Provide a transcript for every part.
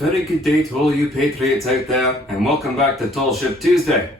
very good day to all you patriots out there, and welcome back to Tall Ship Tuesday.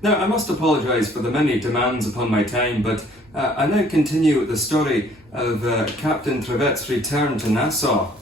Now, I must apologise for the many demands upon my time, but I now continue with the story of Captain Trevett's return to Nassau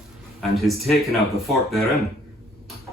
and his taking of the fort therein.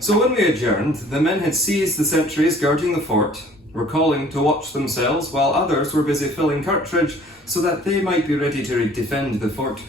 So when we adjourned, the men had seized the sentries guarding the fort, recalling to watch themselves while others were busy filling cartridge so that they might be ready to defend the fort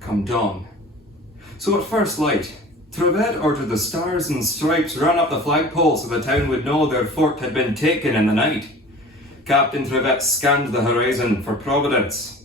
come dawn. So at first light, Trevett ordered the stars and stripes run up the flagpole so the town would know their fort had been taken in the night. Captain Trevett scanned the horizon for Providence,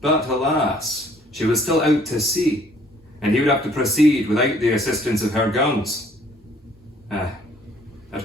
but alas, she was still out to sea, and he would have to proceed without the assistance of her guns. That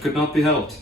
could not be helped.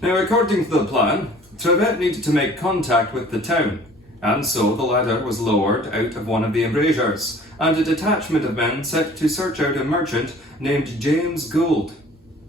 Now, according to the plan, Trevett needed to make contact with the town, and so the ladder was lowered out of one of the embrasures, and a detachment of men set to search out a merchant named James Gould,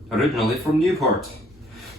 originally from Newport.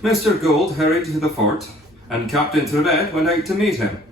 Mr. Gould hurried to the fort, and Captain Trevett went out to meet him.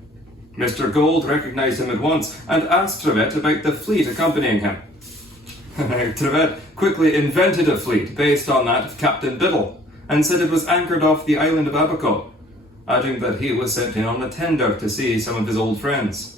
Mr. Gould recognised him at once and asked Trevett about the fleet accompanying him. Trevett quickly invented a fleet based on that of Captain Biddle, and said it was anchored off the island of Abaco, adding that he was sent in on a tender to see some of his old friends.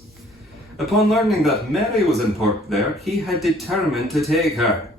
Upon learning that Mary was in port there, he had determined to take her,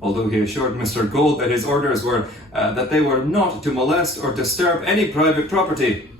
although he assured Mr. Gould that his orders were that they were not to molest or disturb any private property,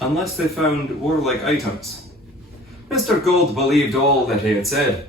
unless they found warlike items. Mr. Gould believed all that he had said.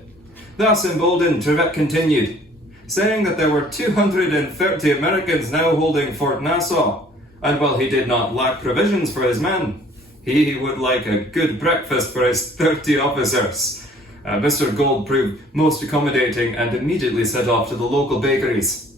Thus emboldened, Trevett continued, saying that there were 230 Americans now holding Fort Nassau, and while he did not lack provisions for his men, he would like a good breakfast for his 30 officers. Mr. Gould proved most accommodating and immediately set off to the local bakeries.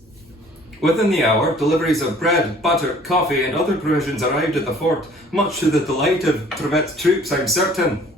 Within the hour, deliveries of bread, butter, coffee, and other provisions arrived at the fort, much to the delight of Trevett's troops, I'm certain.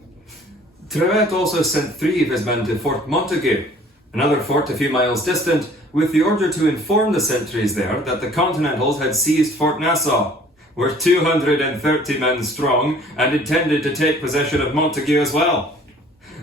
Trevett also sent 3 of his men to Fort Montague, another fort a few miles distant, with the order to inform the sentries there that the Continentals had seized Fort Nassau, were 230 men strong, and intended to take possession of Montague as well.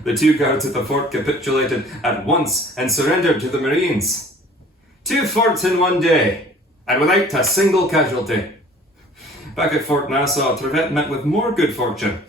The 2 guards at the fort capitulated at once and surrendered to the Marines. 2 forts in one day, and without a single casualty. Back at Fort Nassau, Trevett met with more good fortune.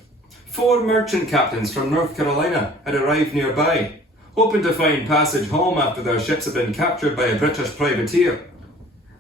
4 merchant captains from North Carolina had arrived nearby, hoping to find passage home after their ships had been captured by a British privateer.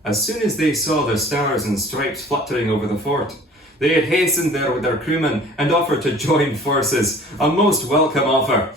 As soon as they saw the stars and stripes fluttering over the fort, they had hastened there with their crewmen and offered to join forces, a most welcome offer.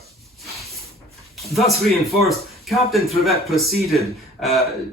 Thus reinforced, Captain Trevett proceeded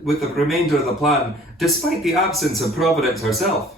with the remainder of the plan, despite the absence of Providence herself.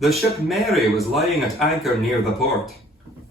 The ship Mary was lying at anchor near the port.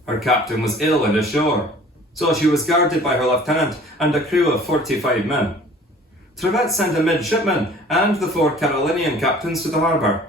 Her captain was ill and ashore, so she was guarded by her lieutenant and a crew of 45 men. Trevett sent a midshipman and the 4 Carolinian captains to the harbour.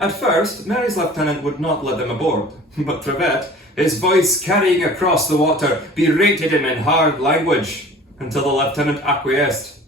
At first, Mary's lieutenant would not let them aboard, but Trevett, his voice carrying across the water, berated him in hard language, until the lieutenant acquiesced.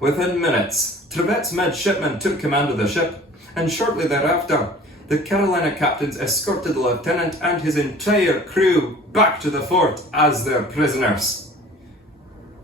Within minutes, Trevett's midshipman took command of the ship, and shortly thereafter, the Carolina captains escorted the lieutenant and his entire crew back to the fort as their prisoners.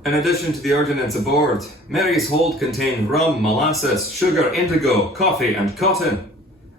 In addition to the ordnance aboard, Mary's hold contained rum, molasses, sugar, indigo, coffee, and cotton.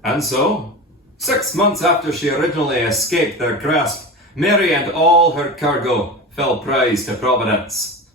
And so, 6 months after she originally escaped their grasp, Mary and all her cargo fell prize to Providence.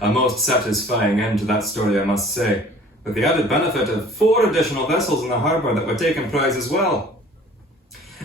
A most satisfying end to that story, I must say, with the added benefit of 4 additional vessels in the harbour that were taken prize as well.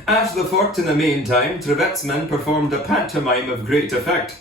At the fort in the meantime, Trevett's men performed a pantomime of great effect.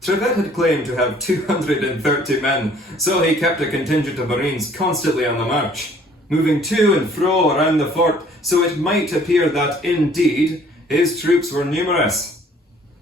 Trevett had claimed to have 230 men, so he kept a contingent of Marines constantly on the march, moving to and fro around the fort so it might appear that, indeed, his troops were numerous.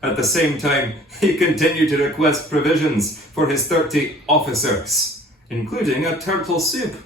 At the same time, he continued to request provisions for his 30 officers, including a turtle soup.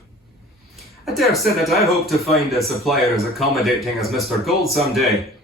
I dare say that I hope to find a supplier as accommodating as Mr. Gould someday.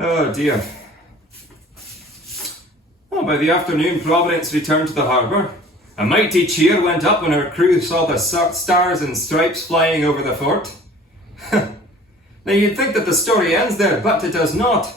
Oh dear. Well, by the afternoon, Providence returned to the harbour. A mighty cheer went up when her crew saw the stars and stripes flying over the fort. Now you'd think that the story ends there, but it does not.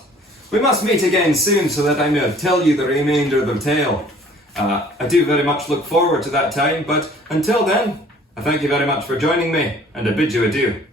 We must meet again soon so that I may tell you the remainder of the tale. I do very much look forward to that time, but until then, I thank you very much for joining me, and I bid you adieu.